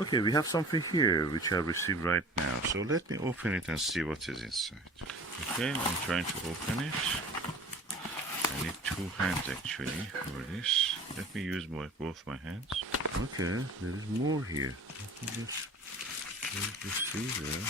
Okay, we have something here which I received right now. So let me open it and see what is inside. Okay, I'm trying to open it. I need 2 hands actually for this. Let me use both my hands. Okay, there is more here. Let me just use the receiver.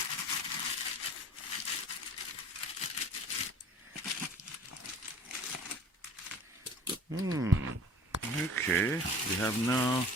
Okay, we have now,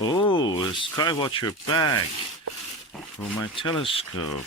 oh, a Skywatcher bag for my telescope.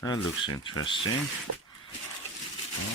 That looks interesting.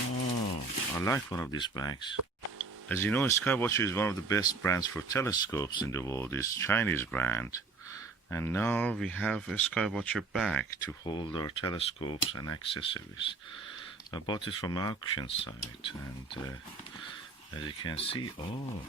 Oh, I like one of these bags. As you know, Skywatcher is one of the best brands for telescopes in the world. It's a Chinese brand. And now we have a Skywatcher bag to hold our telescopes and accessories. I bought it from an auction site, and as you can see, oh,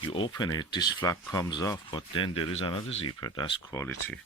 you open it, this flap comes off, but then there is another zipper. That's quality.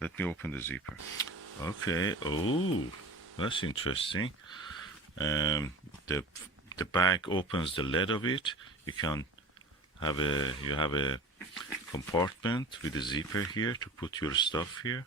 Let me open the zipper. Okay, oh, that's interesting. The bag opens the lid of it. You can have a compartment with a zipper here to put your stuff here.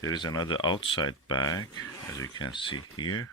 There is another outside bag, as you can see here.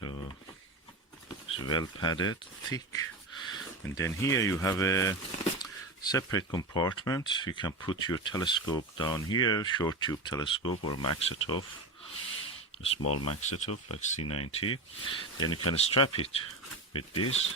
So it's well padded, thick. And then here you have a separate compartment. You can put your telescope down here, short tube telescope or maxitoph, a small maxitoph like C90. Then you can strap it with these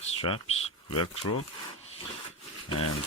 straps, Velcro, and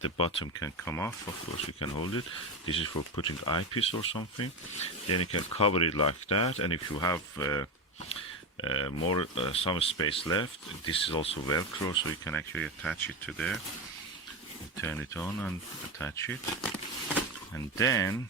the bottom can come off. Of course, you can hold it. This is for putting eyepiece or something. Then you can cover it like that, and if you have some space left, this is also Velcro, so you can actually attach it to there. Turn it on and attach it, and then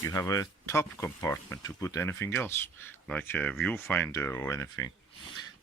you have a top compartment to put anything else, like a viewfinder or anything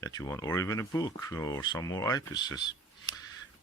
that you want, or even a book or some more eyepieces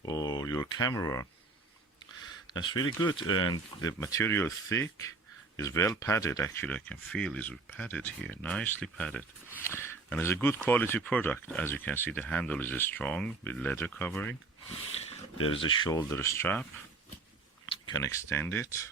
or your camera. That's really good, and the material is thick, is well padded. Actually, I can feel it's padded here, nicely padded, and it's a good quality product. As you can see, the handle is strong with leather covering. There is a shoulder strap, you can extend it.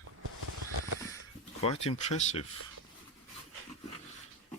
Quite impressive.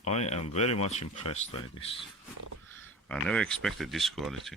I am very much impressed by this. I never expected this quality.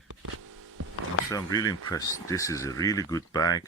Honestly, I'm really impressed. This is a really good bag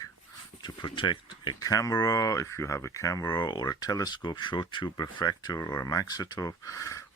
to protect a camera, if you have a camera, or a telescope, short tube refractor, or a maxitoph,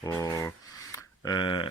or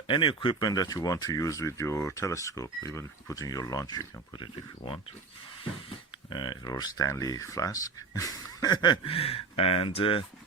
any equipment that you want to use with your telescope. Even putting your lunch, you can put it if you want, or Stanley flask. And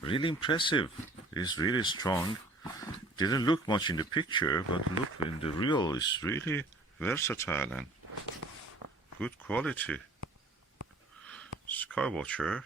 really impressive. It's really strong. Didn't look much in the picture, but look in the real, it's really versatile and good quality. Skywatcher,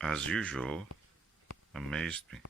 as usual, amazed me.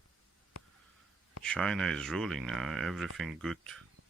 China is ruling now. Everything good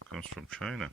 comes from China.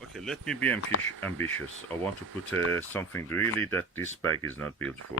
Okay, let me be ambitious. I want to put something really that this bag is not built for.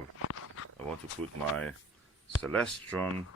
I want to put my Celestron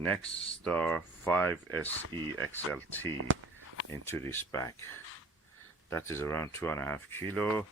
NexStar 5SE XLT into this bag. That is around 2.5 kilo,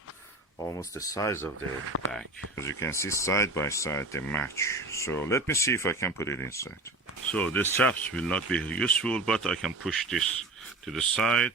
almost the size of the bag. As you can see, side by side they match. So let me see if I can put it inside. So the straps will not be useful, but I can push this to the side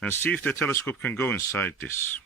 and see if the telescope can go inside this.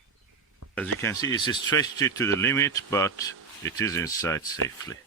As you can see, it's stretched it to the limit, but it is inside safely.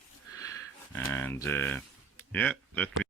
And yeah, let me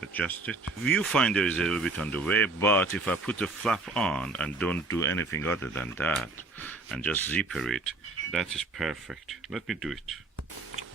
adjust it. Viewfinder is a little bit on the way, but if I put the flap on and don't do anything other than that and just zipper it, that is perfect. Let me do it.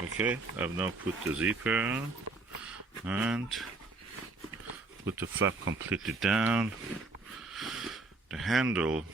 Okay, I've now put the zipper on and put the flap completely down. The handle,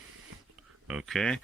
okay,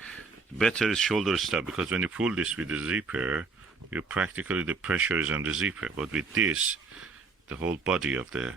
better is shoulder strap, because when you pull this with the zipper, you practically, the pressure is on the zipper, but with this, the whole body of the,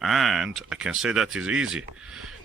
and I can say that is easy.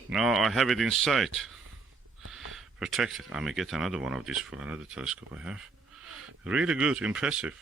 Now I have it inside, protected. I may get another one of these for another telescope I have. Really good, impressive.